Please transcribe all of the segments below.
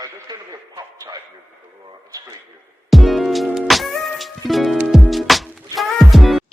Now, is this going to be a pop type music or a street music?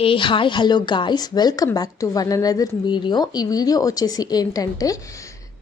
A hi hello guys, welcome back to one another video. ఈ video వచ్చేసి ఏంటంటే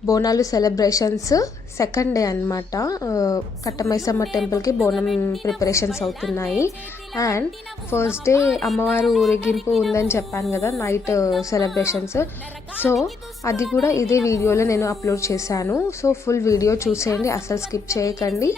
Bonalu celebrations second day అనమాట. కట్టమైసమ్మ టెంపుల్కి బోనం preparations అవుతున్నాయి. And first day అమ్మవారు ఊరేగింపు ఉందని చెప్పాను కదా, నైట్ సెలబ్రేషన్స్. సో అది కూడా ఇదే వీడియోలో నేను అప్లోడ్ చేశాను. సో ఫుల్ వీడియో చూసేయండి, అసలు స్కిప్ చేయకండి.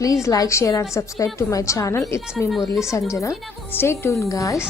Please like, share and subscribe to my channel. It's me Murli Sanjana. Stay tuned guys.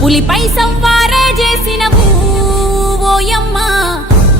పులిపై సంవారే చేసినవు ఓయమ్మ,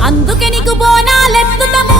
అందుకే నీకు బోనాలెత్తుతాము.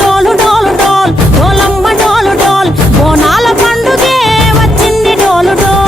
డోలు డోలు డోల్ డోలమ్మ డోలు డోల్, బోనాల పండుగే వచ్చింది డోలు డోల్.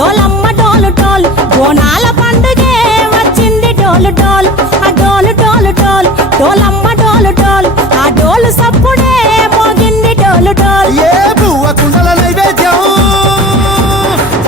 డోలమ్మ డోలు డోల్, బోనాల పండుగే వచ్చింది డోలు డోల్. ఆ డోలు డోలు డోల్ డోలమ్మ డోలు డోల్, ఆ డోలు సప్పుడే మోగింది డోలు డోల్. ఏ బువ్వ కుండల నైవేద్యం,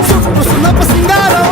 చుట్టూ సున్నపు సింగారం,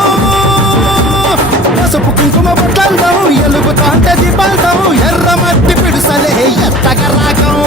పసుపు కుంకుమ బొట్లందం, ఎలుగుతాంటే దీపాంతం, ఎర్ర మట్టి పిడుసలే ఎత్తగ రాగం,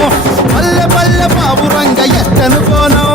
పల్లె పల్లె పావురంగ ఎత్తను కోనం,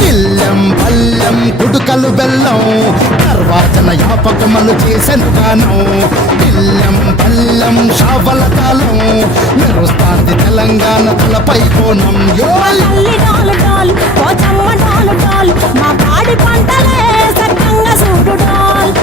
తిల్లెం పల్లెం కుడుకలు బెల్లం, తర్వాతన యాపకమలు చేసెను గానం, తిల్లెం పల్లెం షావల తాళం, మెరుస్తాంది తెలంగాణ తలపై కోణం. తల్లి డోలు డోల్, పోచమ్మ డోలు డోల్, మా పాడి పంటలే సక్కంగా చూడు డోల్.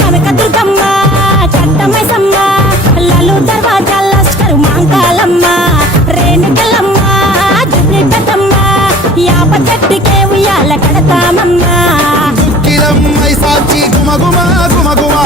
కనకదుర్గమ్మ కట్టమైసమ్మ, లలు దర్వాజా లస్కరు మాంకాలమ్మ, రేణుకలమ్మ జుబ్లి పెద్దమ్మ, యాప చెట్టుకే ఉయ్యాల కడతామమ్మ. దుక్కిలమ్మై సాచి గుమగుమ గుమగుమ,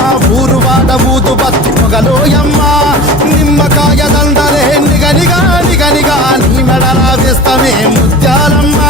ఊరు వాట ఊదు బత్తి పొగలోయమ్మ, నిమ్మకాయ దండలే నిగనిగా నిగనిగా, నీ మెడలా వేస్తమే ముత్యాలమ్మ,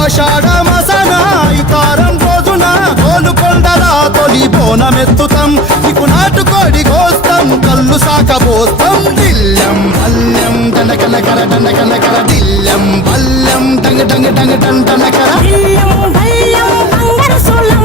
ఆషాఢ మసన ఇతారం రోజున గోలుకొండల తొలి బోనమెత్తుతాం, నీకు నాటుకోడి కోస్తాం, కళ్ళు సాకబోస్తాం, దిల్లెం పల్లెం దండకనకర దండకనకర, దిల్లెం పల్లెం డంగ డంగ డంగ డండనకర. బిల్లం బల్లం బంగారు సోలం,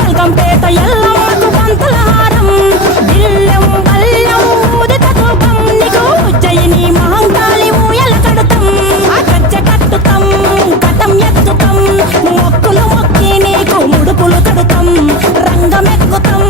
బల్గంపేట ఎల్లమ్మకు పంతుల హారం, బిల్లం బల్లం ఉదిత ధూపం, నీకు ఉజ్జయిని మహంకాళి ఊయల కడుతాం, ఆ గజ్జె కట్టుతాం, కటం ఎత్తుతాం, మొక్కులు మొక్కి నీకు ముడుపులు కడుతాం, రంగమెక్కుతాం,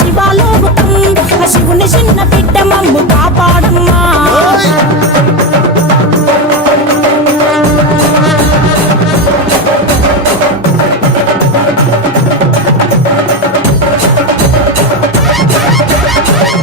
శివాలోగుతాం, ఆ శివుని చిన్న బిడ్డ మమ్ము కాపాడమ్మా.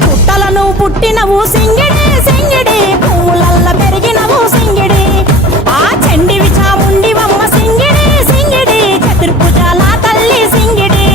పుట్టలను పుట్టినవు సింగిడి సింగిడి, పువ్వులల్ల పెరిగినవు సింగిడి, ఆ చండివి చాముండివమ్మ సింగిడి సింగిడి, చతుర్భుజాల తల్లి సింగిడి.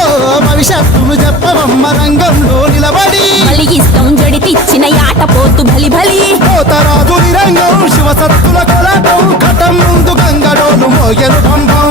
ఓ భవిష్యత్తును చెప్పవమ్మ రంగంలో నిలబడి, బలిగిస్తాం జడితిచ్చిన యాట పోతు బలి బలి, పోతరాజు నిరంగం శివసత్తుల కొలాటం, కటం ముందు గంగడోలు మోగెను పంపం,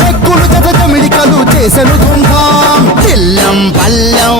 చెక్కులు జత జమిడికలు చేసెను తుంటాం, దిల్లెం పల్లెం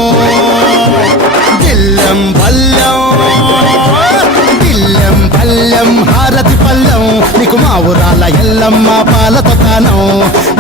దిల్లెం పల్లెం దిల్లెం పల్లెం హారతి పల్లెం, నీకు మా ఊరాల ఎల్లమ్మ పాలతో కానం,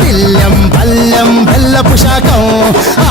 దిల్లెం పల్లెం బెల్లపు శాఖం,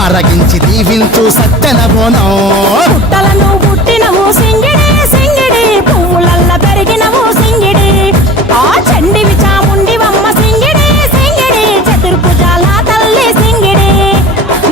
ఆరగించి దీవించు సత్తెన బోనం. పుట్టలను పుట్టినవు సింగిడి సింగిడి, పువ్వులల్ల పెరిగినవు సింగిడి, ఆ చండివి చాముండివమ్మ సింగిడి సింగిడి, చతుర్భుజాల తల్లి సింగిడి.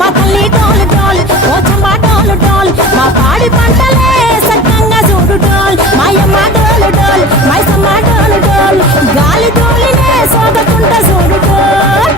మా తల్లి డోలు డోల్, పోచమ్మ డోలు డోల్, మా పాడి పంటలే సక్కంగా చూడు డోల్, మాయమ్మ డోలు డోల్, మైసమ్మ డోలు డోల్, గాలి డోలినే సోగకుంట చూడు డోల్.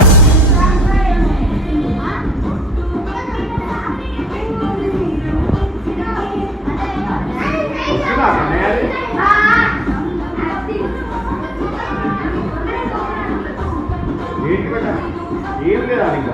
ఏం లేదా ఇంకా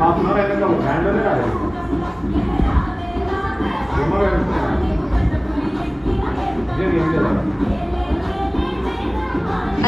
హాఫ్ అన్ అవర్ అయితే బ్యాండ్లోనే రాలేదు.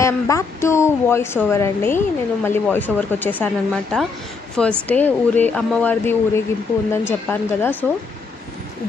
I'm back to voice over అండి. నేను మళ్ళీ వాయిస్ ఓవర్కి వచ్చేసాను అనమాట. ఫస్ట్ డే అమ్మవారిది ఊరేగింపు ఉందని చెప్పాను కదా, సో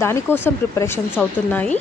దానికోసం ప్రిపరేషన్స్ అవుతున్నాయి.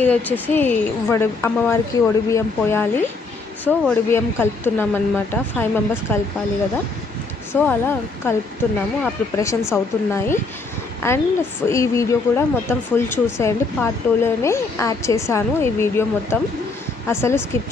ఇది వచ్చేసి అమ్మవారికి ఒడిబియ్యం పోయాలి. సో ఒడిబియ్యం కలుపుతున్నాం అనమాట. 5 మెంబర్స్ కలపాలి కదా, సో అలా కలుపుతున్నాము. ఆ ప్రిపరేషన్స్ అవుతున్నాయి. అండ్ ఈ వీడియో కూడా మొత్తం ఫుల్ చూసేయండి. పార్ట్ 2లోనే యాడ్ చేశాను ఈ వీడియో మొత్తం, అసలు స్కిప్.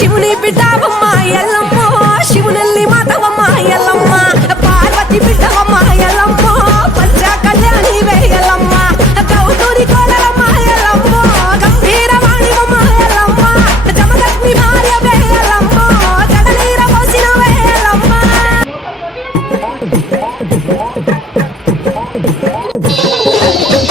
శివుని బిడ్డవమ్మ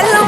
ఎల్లమ్మ